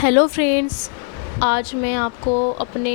Hello friends, आज मैं आपको अपने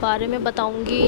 बारे में बताऊंगी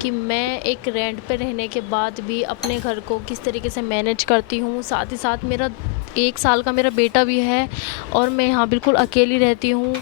कि मैं एक रेंट पे रहने के बाद भी अपने घर को किस तरीके से मैनेज करती हूँ। साथ ही साथ मेरा 1 साल का मेरा बेटा भी है और मैं यहाँ बिल्कुल अकेली रहती हूँ।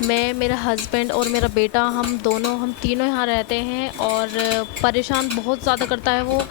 मैं, मेरा हस्बैंड और मेरा बेटा, हम तीनों यहाँ रहते हैं और परेशान बहुत ज़्यादा करता है वो।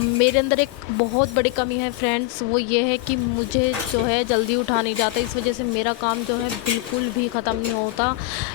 मेरे अंदर एक बहुत बड़ी कमी है फ्रेंड्स, वो ये है कि मुझे जो है जल्दी उठा नहीं जाता। इस वजह से मेरा काम जो है बिल्कुल भी ख़त्म नहीं होता।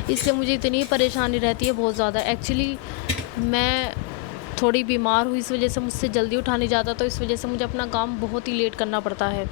इससे मुझे इतनी परेशानी रहती है बहुत ज़्यादा। एक्चुअली मैं थोड़ी बीमार हूँ, इस वजह से मुझसे जल्दी उठा नहीं जाता, तो इस वजह से मुझे अपना काम बहुत ही लेट करना पड़ता है।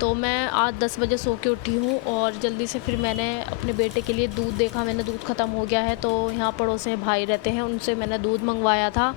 तो मैं आज 10 बजे सो के उठी हूँ और जल्दी से फिर मैंने अपने बेटे के लिए दूध देखा, मैंने दूध ख़त्म हो गया है, तो यहाँ पड़ोस में भाई रहते हैं, उनसे मैंने दूध मंगवाया था।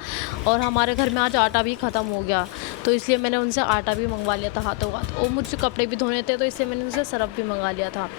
और हमारे घर में आज आटा भी ख़त्म हो गया, तो इसलिए मैंने उनसे आटा भी मंगवा लिया था हाथों हाथ। और मुझसे कपड़े भी धोने थे, तो इसलिए मैंने उनसे सरफ़ भी मंगा लिया था।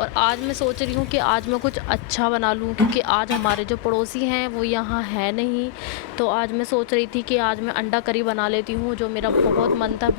और आज मैं सोच रही हूँ कि आज मैं कुछ अच्छा बना लूँ, क्योंकि आज हमारे जो पड़ोसी हैं वो यहाँ है नहीं। तो आज मैं सोच रही थी कि आज मैं अंडा करी बना लेती हूँ, जो मेरा बहुत मन था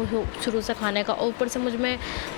शुरू से खाने का। और ऊपर से मुझ में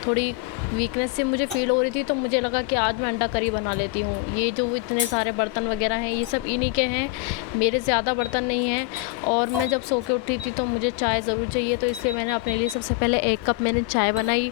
थोड़ी वीकनेस से मुझे फ़ील हो रही थी, तो मुझे लगा कि आज मैं अंडा करी बना लेती हूँ। ये जो इतने सारे बर्तन वगैरह हैं, ये सब इन्हीं के हैं, मेरे ज़्यादा बर्तन नहीं हैं। और मैं जब सो के उठी थी तो मुझे चाय ज़रूर चाहिए, तो इसलिए मैंने अपने लिए सबसे पहले 1 कप मैंने चाय बनाई।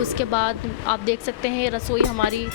उसके बाद आप देख सकते हैं रसोई हमारी,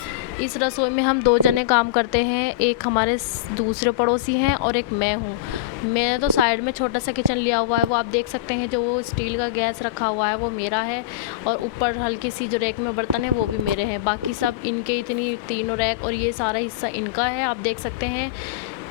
इस रसोई में हम 2 जने काम करते हैं, एक हमारे दूसरे पड़ोसी हैं और एक मैं हूँ। मैंने तो साइड में छोटा सा किचन लिया हुआ है, वो आप देख सकते हैं, जो वो स्टील का गैस रखा हुआ है वो मेरा है। और ऊपर हल्की सी जो रैक में बर्तन है वो भी मेरे हैं। बाकी सब इनके, इतनी तीनों रैक और ये सारा हिस्सा इनका है। आप देख सकते हैं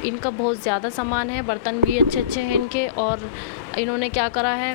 इनका बहुत ज़्यादा सामान है, बर्तन भी अच्छे अच्छे हैं इनके। और इन्होंने क्या करा है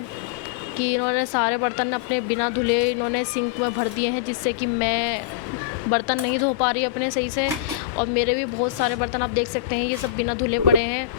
कि इन्होंने सारे बर्तन अपने बिना धुले इन्होंने सिंक में भर दिए हैं, जिससे कि मैं बर्तन नहीं धो पा रही अपने सही से। और मेरे भी बहुत सारे बर्तन आप देख सकते हैं, ये सब बिना धुले पड़े हैं।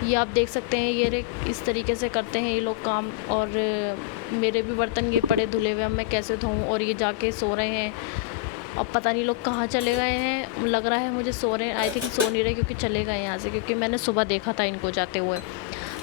ये आप देख सकते हैं, ये इस तरीके से करते हैं ये लोग काम। और मेरे भी बर्तन ये पड़े धुले हुए, अब मैं कैसे धोऊँ। और ये जाके सो रहे हैं, अब पता नहीं लोग कहाँ चले गए हैं। लग रहा है मुझे सो रहे हैं, आई थिंक सो नहीं रहे, क्योंकि चले गए यहाँ से, क्योंकि मैंने सुबह देखा था इनको जाते हुए।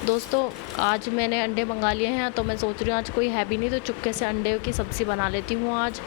दोस्तों, आज मैंने अंडे मंगा लिए हैं, तो मैं सोच रही हूँ आज कोई है भी नहीं, तो चुपके से अंडे की सब्ज़ी बना लेती हूँ आज,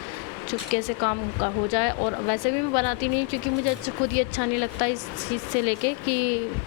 चुपके से काम का हो जाए। और वैसे भी मैं बनाती नहीं, क्योंकि मुझे खुद ही अच्छा नहीं लगता इस चीज़ से लेके कि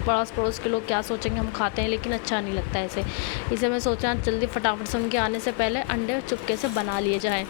पड़ोस पड़ोस के लोग क्या सोचेंगे, हम खाते हैं लेकिन अच्छा नहीं लगता ऐसे। इसे मैं सोचा जल्दी फटाफट से उनके आने से पहले अंडे चुपके से बना लिए जाएँ।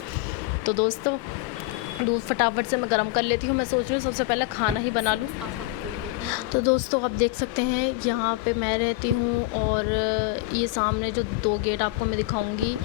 तो दोस्तों, दूध फटाफट से मैं गर्म कर लेती हूँ। मैं सोच रही हूँ सबसे पहले खाना ही बना लूँ। तो दोस्तों, आप देख सकते हैं यहाँ पे मैं रहती हूँ, और ये सामने जो 2 गेट आपको मैं दिखाऊंगी,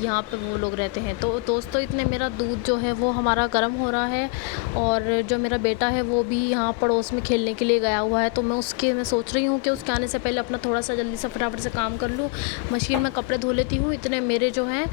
यहाँ पे वो लोग रहते हैं। तो दोस्तों, इतने मेरा दूध जो है वो हमारा गर्म हो रहा है, और जो मेरा बेटा है वो भी यहाँ पड़ोस में खेलने के लिए गया हुआ है। तो मैं सोच रही हूँ कि उसके आने से पहले अपना थोड़ा सा जल्दी से फटाफट से काम कर लूँ। मशीन में कपड़े धो लेती हूँ, इतने मेरे जो हैं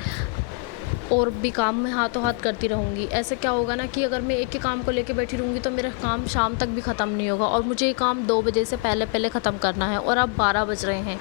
और भी काम मैं हाथों हाथ करती रहूँगी। ऐसे क्या होगा ना कि अगर मैं एक ही काम को लेके बैठी रहूँगी तो मेरा काम शाम तक भी ख़त्म नहीं होगा, और मुझे ये काम 2 बजे से पहले पहले ख़त्म करना है। और अब 12 बज रहे हैं,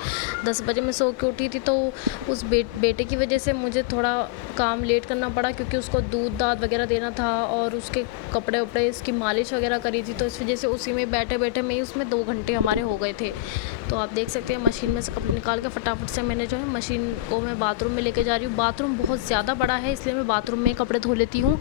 10 बजे मैं सो के उठी थी, तो उस बेटे की वजह से मुझे थोड़ा काम लेट करना पड़ा, क्योंकि उसको दूध दाद वगैरह देना था और उसके कपड़े वपड़े इसकी मालिश वगैरह करी थी। तो इस वजह से उसी में बैठे बैठे में ही उसमें 2 घंटे हमारे हो गए थे। तो आप देख सकते हैं मशीन में से कपड़े निकाल के फटाफट से मैंने जो है मशीन को मैं बाथरूम में लेके जा रही हूँ। बाथरूम बहुत ज़्यादा बड़ा है, इसलिए मैं बाथरूम में कपड़े धो लेती हूँ,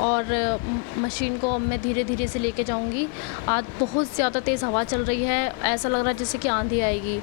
और मशीन को अब मैं धीरे धीरे से लेके जाऊँगी। आज बहुत ज़्यादा तेज़ हवा चल रही है, ऐसा लग रहा है जैसे कि आंधी आएगी।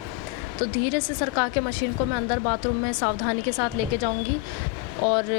तो धीरे से सरका के मशीन को मैं अंदर बाथरूम में सावधानी के साथ लेके जाऊँगी, और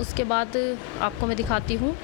उसके बाद आपको मैं दिखाती हूँ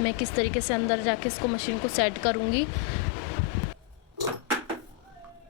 मैं किस तरीके से अंदर जाके इसको मशीन को सेट करूँगी।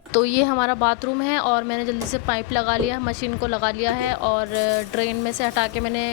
तो ये हमारा बाथरूम है, और मैंने जल्दी से पाइप लगा लिया है, मशीन को लगा लिया है, और ड्रेन में से हटा के मैंने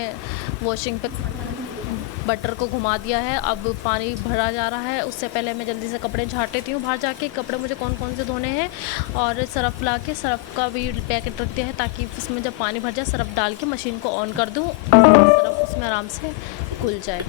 वॉशिंग पे बटर को घुमा दिया है। अब पानी भरा जा रहा है, उससे पहले मैं जल्दी से कपड़े झाड़ लेती हूँ। बाहर जाके कपड़े मुझे कौन कौन से धोने हैं, और सरफ़ ला के सरफ़ का भी पैकेट रख दिया है, ताकि उसमें जब पानी भर जाए सरफ़ डाल के मशीन को ऑन कर दूँ, सरफ़ उसमें आराम से घुल जाए।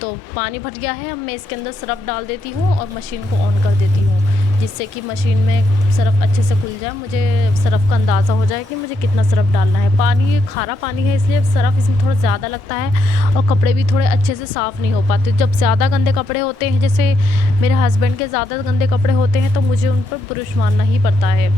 तो पानी भर गया है, अब मैं इसके अंदर सरफ़ डाल देती हूँ और मशीन को ऑन कर देती हूँ, जिससे कि मशीन में सरफ़ अच्छे से घुल जाए, मुझे सरफ़ का अंदाज़ा हो जाए कि मुझे कितना सरफ़ डालना है। पानी खारा पानी है, इसलिए सरफ़ इसमें थोड़ा ज़्यादा लगता है, और कपड़े भी थोड़े अच्छे से साफ़ नहीं हो पाते। जब ज़्यादा गंदे कपड़े होते हैं, जैसे मेरे हस्बैंड के ज़्यादा गंदे कपड़े होते हैं, तो मुझे उन पर ब्रश मारना ही पड़ता है,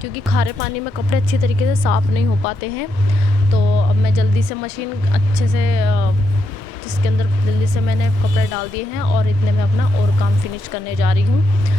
क्योंकि खारे पानी में कपड़े अच्छी तरीके से साफ़ नहीं हो पाते हैं। तो अब मैं जल्दी से मशीन अच्छे से जिसके अंदर जल्दी से मैंने कपड़े डाल दिए हैं और इतने में अपना और काम फिनिश करने जा रही हूँ।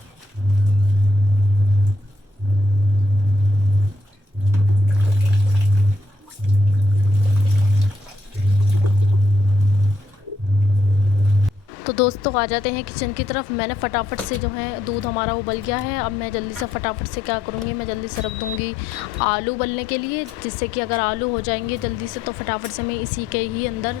तो दोस्तों आ जाते हैं किचन की तरफ। मैंने फटाफट से जो है दूध हमारा उबल गया है। अब मैं जल्दी से फटाफट से क्या करूँगी, मैं जल्दी से रख दूँगी आलू उबलने के लिए, जिससे कि अगर आलू हो जाएंगे जल्दी से तो फटाफट से मैं इसी के ही अंदर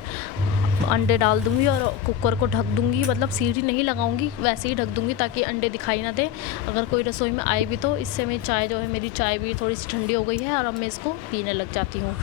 अंडे डाल दूँगी और कुकर को ढक दूँगी। मतलब सीटी नहीं लगाऊँगी, वैसे ही ढक दूँगी ताकि अंडे दिखाई ना दे। अगर कोई रसोई में आए भी तो इससे मेरी चाय जो है, मेरी चाय भी थोड़ी सी ठंडी हो गई है और अब मैं इसको पीने लग जाती हूँ।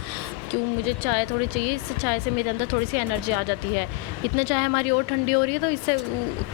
क्यों, मुझे चाय थोड़ी चाहिए, इससे चाय से मेरे अंदर थोड़ी सी एनर्जी आ जाती है। इतने चाय हमारी और ठंडी हो रही है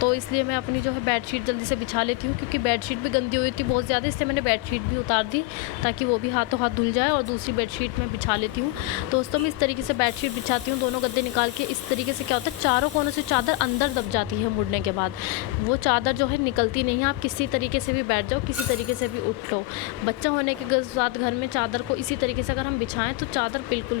तो इसलिए मैं अपनी जो है बेडशीट जल्दी से बिछा लेती हूँ, क्योंकि बेडशीट भी गंदी हुई थी बहुत ज़्यादा, इसलिए मैंने बेडशीट भी उतार दी ताकि वो भी हाथों हाथ धुल जाए और दूसरी बेडशीट मैं बिछा लेती हूँ। दोस्तों मैं इस तरीके से बेडशीट बिछाती हूँ, दोनों गद्दे निकाल के। इस तरीके से क्या होता है, चारों कोनों से चादर अंदर दब जाती है मुड़ने के बाद, वो चादर जो है निकलती नहीं है। आप किसी तरीके से भी बैठ जाओ, किसी तरीके से भी उठ लो, बच्चा होने के साथ घर में चादर को इसी तरीके से अगर हम बिछाएं तो चादर बिल्कुल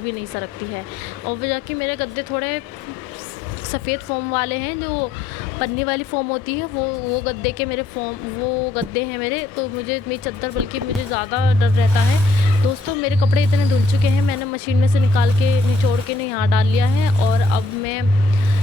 भी नहीं सरकती है। और वजह कि मेरे गद्दे थोड़े सफ़ेद फोम वाले हैं, जो पन्नी वाली फोम होती है, वो गद्दे के मेरे वो गद्दे हैं मेरे, तो मुझे मेरी चादर बल्कि मुझे ज़्यादा डर रहता है। दोस्तों मेरे कपड़े इतने धुल चुके हैं, मैंने मशीन में से निकाल के निचोड़ के यहाँ डाल लिया है और अब मैं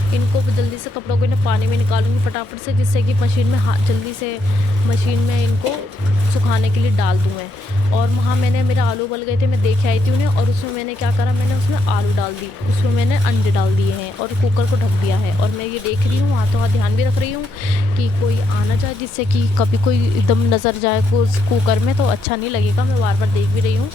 इनको जल्दी से कपड़ों को इन्हें पानी में निकालूंगी फटाफट से, जिससे कि मशीन में जल्दी से मशीन में इनको सुखाने के लिए डाल दूँ मैं। और वहाँ मैंने मेरे आलू उबल गए थे, मैं देख आई थी उन्हें, और उसमें मैंने क्या करा, मैंने उसमें आलू डाल दी, उसमें मैंने अंडे डाल दिए हैं और कुकर को ढक दिया है। और मैं ये देख रही हूँ, हाथों हाथ ध्यान भी रख रही हूँ कि कोई आ ना जाए, जिससे कि कभी कोई एकदम नज़र जाए उस कुकर में तो अच्छा नहीं लगेगा। मैं बार बार देख भी रही हूँ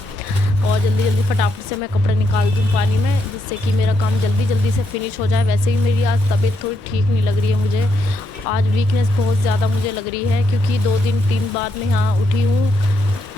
और जल्दी जल्दी फटाफट से मैं कपड़े निकाल दूँ पानी में, जिससे कि मेरा काम जल्दी जल्दी से फिनिश हो जाए। वैसे ही मेरी आज तबीयत थोड़ी ठीक नहीं लग रही है, मुझे आज वीकनेस बहुत ज़्यादा मुझे लग रही है, क्योंकि 2 दिन 3 बार मैं यहाँ उठी हूँ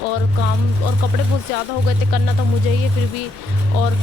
और काम और कपड़े बहुत ज़्यादा हो गए थे, करना तो मुझे ही है फिर भी, और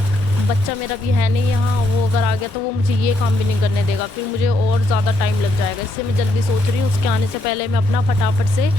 बच्चा मेरा भी है नहीं यहाँ, वो अगर आ गया तो वो मुझे ये काम भी नहीं करने देगा, फिर मुझे और ज़्यादा टाइम लग जाएगा। इससे मैं जल्दी सोच रही हूँ उसके आने से पहले मैं अपना फटाफट से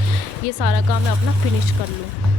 ये सारा काम मैं अपना फिनिश कर लूँ।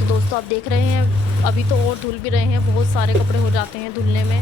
तो दोस्तों आप देख रहे हैं अभी तो और धुल भी रहे हैं, बहुत सारे कपड़े हो जाते हैं धुलने में।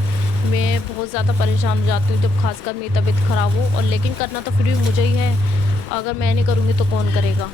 मैं बहुत ज़्यादा परेशान हो जाती हूँ जब खासकर मेरी तबीयत ख़राब हो, और लेकिन करना तो फिर भी मुझे ही है, अगर मैं नहीं करूँगी तो कौन करेगा।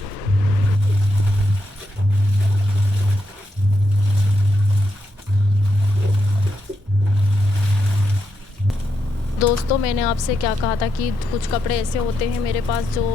दोस्तों मैंने आपसे क्या कहा था कि कुछ कपड़े ऐसे होते हैं मेरे पास जो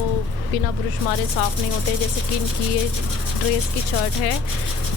बिना ब्रश मारे साफ़ नहीं होते, जैसे कि इनकी ये ड्रेस की शर्ट है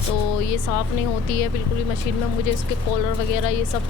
तो ये साफ़ नहीं होती है बिल्कुल भी मशीन में, मुझे इसके कॉलर वगैरह ये सब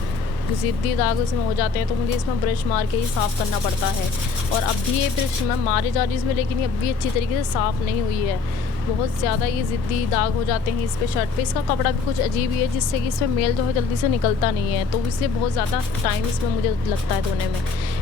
ज़िद्दी दाग इसमें हो जाते हैं, तो मुझे इसमें ब्रश मार के ही साफ़ करना पड़ता है। और अब भी ये ब्रश मैं मारे जा रही हूँ इसमें, लेकिन ये अब भी अच्छी तरीके से साफ़ नहीं हुई है, बहुत ज़्यादा ये ज़िद्दी दाग हो जाते हैं इस पे शर्ट पे। इसका कपड़ा भी कुछ अजीब ही है, जिससे कि इसमें मेल जो है जल्दी से निकलता नहीं है, तो इसलिए बहुत ज़्यादा टाइम इसमें मुझे लगता है धोने में,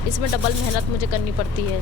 इसमें डबल मेहनत मुझे करनी पड़ती है।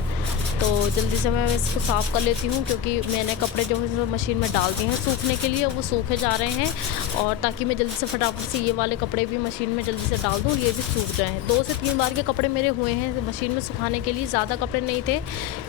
तो जल्दी से मैं इसको साफ़ कर लेती हूँ, क्योंकि मैंने कपड़े जो है मशीन में डाल दिए हैं सूखने के लिए, वो सूखे जा रहे हैं, और ताकि मैं जल्दी से फटाफट से ये वाले कपड़े भी मशीन में जल्दी से डाल दूँ, ये भी सूख जाएँ। 2 से 3 बार के कपड़े मेरे हुए हैं मशीन में सुखाने के लिए, ज़्यादा कपड़े नहीं थे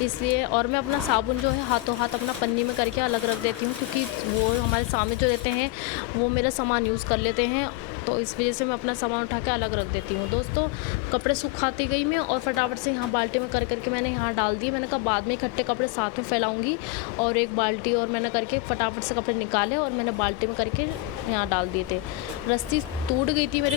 इसलिए। और मैं अपना साबुन जो है हाथों हाथ अपना पन्नी में करके अलग रख देती हूँ, क्योंकि वो हमारे सामने जो रहते हैं वो मेरा सामान यूज़ कर लेते हैं, तो इस वजह से मैं अपना सामान उठा के अलग रख देती हूँ। दोस्तों कपड़े सुखाती गई मैं और फटाफट से यहाँ बाल्टी में कर करके मैंने यहाँ डाल दिए। मैंने कहा बाद में इकट्ठे कपड़े साथ में फैलाऊंगी, और एक बाल्टी और मैंने करके फटाफट से कपड़े निकाले और मैंने बाल्टी में करके यहाँ डाल दिए थे। रस्सी टूट गई थी मेरे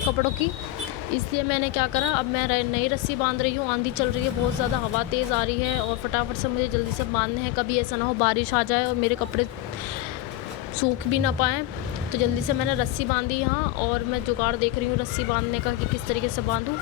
कपड़ों की, इसलिए मैंने क्या करा, अब मैं नई रस्सी बांध रही हूँ। आंधी चल रही है, बहुत ज़्यादा हवा तेज़ आ रही है और फटाफट से मुझे जल्दी से बांधने हैं, कभी ऐसा ना हो बारिश आ जाए और मेरे कपड़े सूख भी ना पाएँ। तो जल्दी से मैंने रस्सी बांधी यहाँ, और मैं जुगाड़ देख रही हूँ रस्सी बांधने का कि किस तरीके से बांधूँ।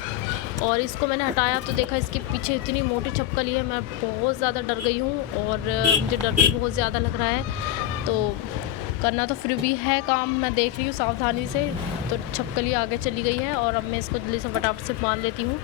और इसको मैंने हटाया तो देखा इसके पीछे इतनी मोटी छपकली है, मैं बहुत ज़्यादा डर गई हूँ और मुझे डर भी बहुत ज़्यादा लग रहा है। तो करना तो फिर भी है काम, मैं देख रही हूँ सावधानी से। तो छपकली आगे चली गई है और अब मैं इसको जल्दी से फटाफट से बांध लेती हूँ,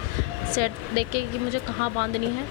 सेट देख के कि मुझे कहाँ बांधनी है।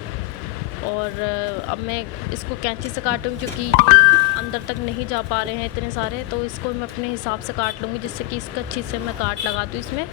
और अब मैं इसको कैंची से काटूँगी, क्योंकि अंदर तक नहीं जा पा रहे हैं इतने सारे, तो इसको मैं अपने हिसाब से काट लूँगी, जिससे कि इसका अच्छी से मैं काट लगा दूँ इसमें।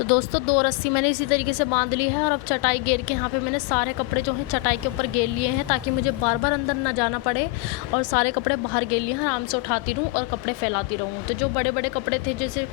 तो दोस्तों 2 रस्सी मैंने इसी तरीके से बांध ली है और अब चटाई घेर के यहाँ पे मैंने सारे कपड़े जो हैं चटाई के ऊपर घेर लिए हैं, ताकि मुझे बार बार अंदर ना जाना पड़े और सारे कपड़े बाहर घेर लिए हैं, आराम से उठाती रहूँ और कपड़े फैलाती रहूँ। तो जो बड़े बड़े कपड़े थे, जैसे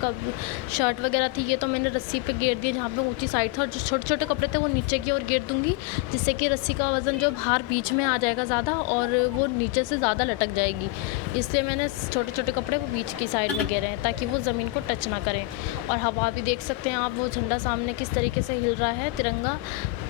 शर्ट वगैरह थी, ये तो मैंने रस्सी पे घेर दिए जहाँ पे ऊँची साइड था, और जो छोटे छोटे कपड़े थे वो नीचे की ओर घेर दूँगी, जिससे कि रस्सी का वज़न जो बाहर बीच में आ जाएगा ज़्यादा और वो नीचे से ज़्यादा लटक जाएगी। इसलिए मैंने छोटे छोटे कपड़े वो बीच की साइड में घेरे हैं, ताकि वो ज़मीन को टच ना करें। और हवा भी देख सकते हैं आप, वो झंडा सामने किस तरीके से हिल रहा है, तिरंगा।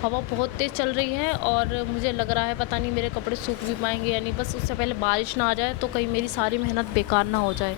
हवा बहुत तेज़ चल रही है और मुझे लग रहा है पता नहीं मेरे कपड़े सूख भी पाएंगे या नहीं, बस उससे पहले बारिश ना आ जाए तो कहीं मेरी सारी मेहनत बेकार ना हो जाए।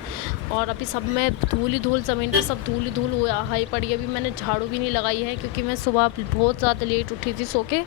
और अभी सब में धूल ही धूल, ज़मीन पे सब धूल ही धूल हाई पड़ी है। अभी मैंने झाड़ू भी नहीं लगाई है, क्योंकि मैं सुबह बहुत ज़्यादा लेट उठी थी सो के,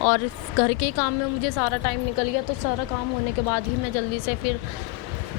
और घर के काम में मुझे सारा टाइम निकल गया। तो सारा काम होने के बाद ही मैं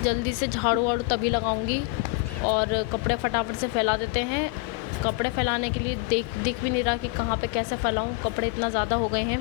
जल्दी से झाड़ू वाड़ू तभी लगाऊंगी। और कपड़े फटाफट से फैला देते हैं। कपड़े फैलाने के लिए दिख भी नहीं रहा कि कहाँ पे कैसे फैलाऊँ, कपड़े इतना ज़्यादा हो गए हैं।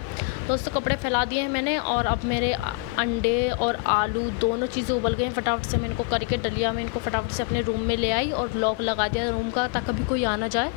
दोस्तों कपड़े फैला दिए हैं मैंने, और अब मेरे अंडे और आलू दोनों चीज़ें उबल गए हैं। फटाफट से मैं इनको करके डलिया में इनको फटाफट से अपने रूम में ले आई और लॉक लगा दिया रूम का, ताकि कभी कोई आ ना जाए।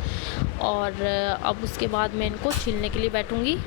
और अब उसके बाद मैं इनको छीलने के लिए बैठूँगी।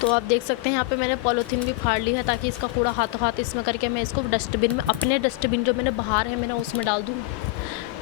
तो आप देख सकते हैं यहाँ पे मैंने पॉलीथीन भी फाड़ ली है, ताकि इसका कूड़ा हाथों हाथ इसमें करके मैं इसको डस्टबिन में, अपने डस्टबिन जो मैंने बाहर है मैंने उसमें डाल दूँ,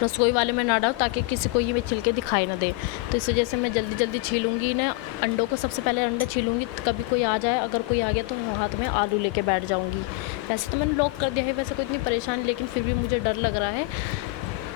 रसोई वाले में ना डालूँ, ताकि किसी को ये मैं छिलके दिखाई ना दे। तो इस वजह से मैं जल्दी छीलूँगी ना अंडों को। सबसे पहले अंडे छीलूँगी, कभी कोई आ जाए, अगर कोई आ गया तो हाथ में आलू लेके बैठ जाऊँगी। वैसे तो मैंने लॉक कर दिया है, वैसे कोई इतनी परेशानी, लेकिन फिर भी मुझे डर लग रहा है।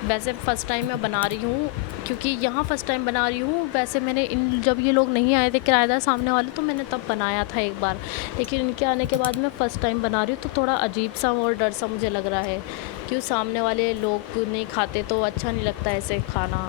वैसे फ़र्स्ट टाइम मैं बना रही हूँ, क्योंकि यहाँ फ़र्स्ट टाइम बना रही हूँ। वैसे मैंने जब ये लोग नहीं आए थे किराएदार सामने वाले, तो मैंने तब बनाया था एक बार, लेकिन इनके आने के बाद मैं फ़र्स्ट टाइम बना रही हूँ, तो थोड़ा अजीब सा और डर सा मुझे लग रहा है। क्यों, सामने वाले लोग नहीं खाते तो अच्छा नहीं लगता ऐसे खाना।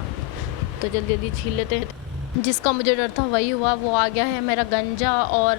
तो जल्दी छील लेते हैं। जिसका मुझे डर था वही हुआ, वो आ गया है मेरा गंजा, और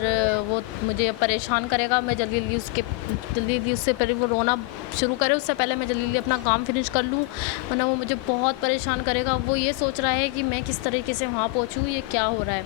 वो मुझे परेशान करेगा। मैं जल्दी उससे पहले वो रोना शुरू करे, उससे पहले मैं जल्दी अपना काम फिनिश कर लूँ, वरना वो मुझे बहुत परेशान करेगा। वो ये सोच रहा है कि मैं किस तरीके से वहाँ पहुँचूँ, ये क्या हो रहा है,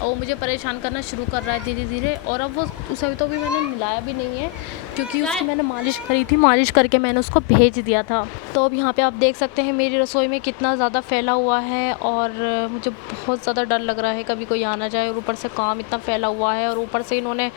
और वो मुझे परेशान करना शुरू कर रहा है धीरे धीरे। और अब वो उसे तो भी मैंने मिलाया भी नहीं है, क्योंकि उसकी मैंने मालिश करी थी, मालिश करके मैंने उसको भेज दिया था। तो अब यहाँ पे आप देख सकते हैं मेरी रसोई में कितना ज़्यादा फैला हुआ है, और मुझे बहुत ज़्यादा डर लग रहा है कभी कोई आ ना जाए। और ऊपर से काम इतना फैला हुआ है, और ऊपर से इन्होंने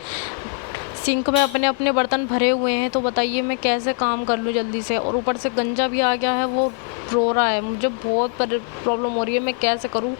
सिंक में अपने अपने बर्तन भरे हुए हैं। तो बताइए मैं कैसे काम कर लूँ जल्दी से। और ऊपर से गंजा भी आ गया है, वो रो रहा है, मुझे बहुत प्रॉब्लम हो रही है, मैं कैसे करूँ।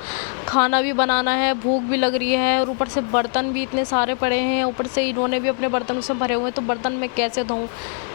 खाना भी बनाना है, भूख भी लग रही है, और ऊपर से बर्तन भी इतने सारे पड़े हैं, ऊपर से इन्होंने भी अपने बर्तन उसमें भरे हुए हैं। तो बर्तन मैं कैसे धोऊँ,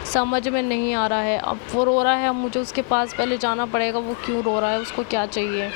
समझ में नहीं आ रहा है। अब वो रो रहा है, अब मुझे उसके पास पहले जाना पड़ेगा, वो क्यों रो रहा है, उसको क्या चाहिए।